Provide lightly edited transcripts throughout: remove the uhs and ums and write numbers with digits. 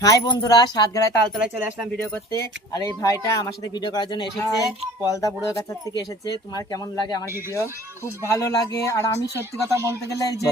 High বন্ধুরা, সাতঘাটায় তালতলায় চলে আসলাম video করতে। আর এই ভাইটা আমার সাথে ভিডিও করার জন্য এসেছে, পলদা বুড়ো গাছার থেকে এসেছে। তোমার কেমন লাগে আমার ভিডিও? খুব ভালো লাগে। আর আমি সত্যি কথা বলতে গেলে এই যে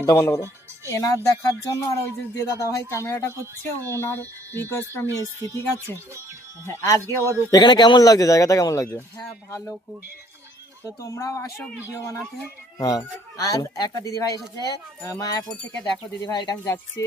এনার দেখার জন্য আর ওই যে দাদা ভাই ক্যামেরাটা করছে ওনার রিকোয়েস্ট আমি এসেছি, ঠিক আছে? আজকে ওর এখানে কেমন লাগছে, জায়গাটা কেমন লাগছে? হ্যাঁ ভালো খুব। তো তোমরাও আসো ভিডিও বানাতে। হ্যাঁ, আজ একটা দিদি ভাই এসেছে মায়াপুর থেকে। দেখো দিদি ভাইয়ের কাছে যাচ্ছি।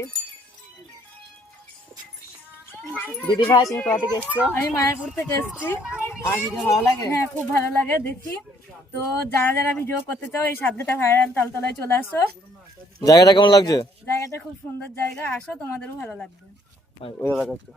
দিদি ভাই, তুমি কোথা থেকে এসছো? আমি মায়াপুর থেকে এসেছি। আর ভিডিও ভালো লাগে? হ্যাঁ, খুব ভালো লাগে দেখি। তো যারা যারা ভিডিও করতে চাও এই সাতঘাটা ভাইরাল তালতলায় চলে আসো। জায়গাটা কেমন লাগছে? জায়গাটা খুব সুন্দর জায়গা, আসো তোমাদেরও ভালো লাগবে। ওই দাদা কাছে।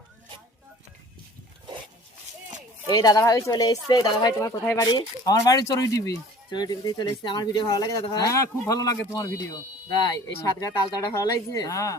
এই দাদা ভাই চলে এসছে। দাদা ভাই, তোমার কোথায় বাড়ি? আমার বাড়ি চড়ুই টিভি। চলে টিভি থেকে চলে এসছে। আমার ভিডিও ভালো লাগে দাদা ভাই? হ্যাঁ খুব ভালো লাগে তোমার ভিডিও। তাই এই সাতঘাটা তালতলাটা ভালো লাগছে? হ্যাঁ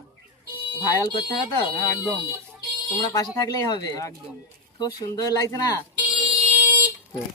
ভাইরাল করতে হবে তো? হ্যাঁ একদম তোমরা পাশে থাকলেই হবে। একদম। খুব সুন্দর লাগছে না?